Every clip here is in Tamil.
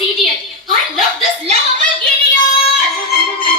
idiot. I love this lovable idiot.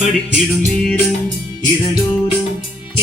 படித்திடும் நேரம் இரண்டோரம்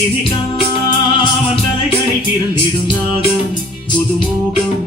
இனிக்காமல் தலைகளில் பிறந்திடும் ராகம் புதுமோகம்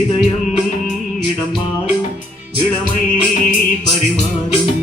இதயம் இடம் மாறும் இளமை பரிமாறும்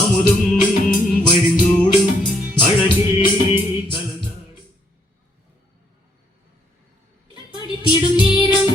அமுதும் வழிந்தோடும் அழகில் கலந்தாடும் படித்திடும் நேரம்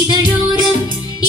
இதழோரம்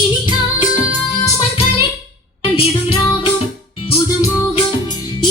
இனிக்காமல் கலைந்திடும் ராகம் புதுமோகம்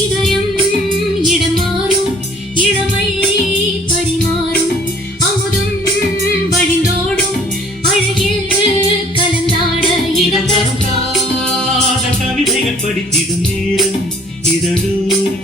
இதயம் இடம் மாறும் இளமை பரிமாறும் அமுதும் வழிந்தோடும் அழகில் கலந்தாட இடம் தரும் கவிதைகள் படித்திடும் நேரம் இதழோரம்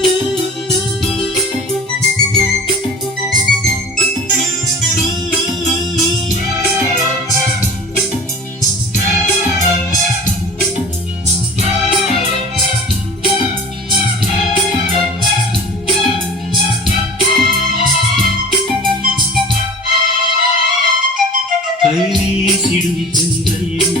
கை வீசிடும் தென்றல்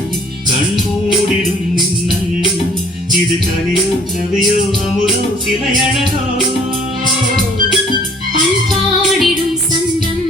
கண்மூடிடும் மின்னல் இது கனியோ கவியோ அமுதோ சிலையழகோ பண்பாடிடும் சந்தம்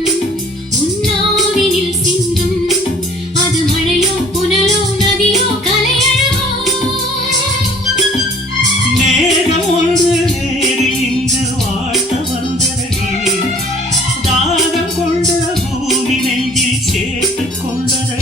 உன்னாவினில் சிந்தும் அது மழையோ புனலோ நதியோ கலையழகோ மேகம் ஒன்று நேரில் இங்கு வாழ்த்த வந்ததே தாகம் கொண்ட பூமி நெஞ்சில் சேர்த்து கொண்டதே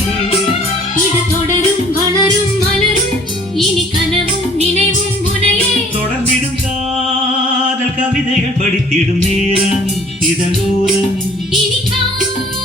இது தொடரும் வளரும் மலரும் இனி கனவும் நினைவும் முனையே தொடர்ந்திடும் காதல் கவிதைகள் படித்திடும் நேரம் இதழோரம் இனிக்காமல்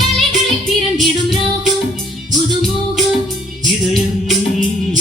கலைகளில் பிறந்திடும் ராகம் புதுமோகம் இதயம்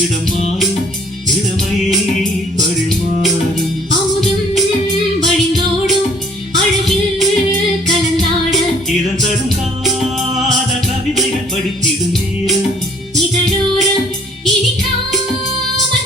இடம் மாறும் இளமை பரிமாறும் அமுதும் வழிந்தோடும் அழகில் கலந்தாட இதன் தரும் காதல் கவிதைகள் படித்திடும் நேரம் இதழோரம் இனிக்காமல்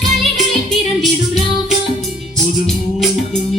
கலைகளில் பிறந்திடும் ராகம் புதுமோகம்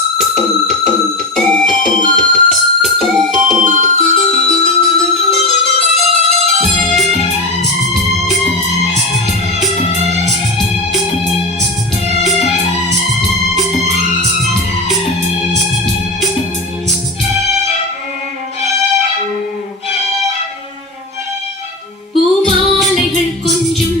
பூமாலைகள் கொஞ்சும்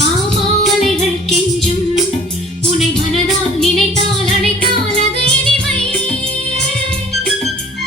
பாமாலைகள் கெஞ்சும் உன்னை மனதால் நினைத்தால் அணைத்தால் அது இனிமை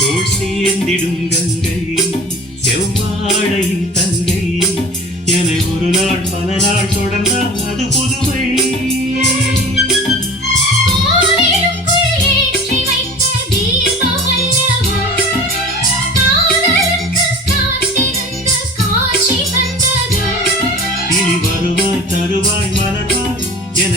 தோள் சேர்ந்திடும் கங்கை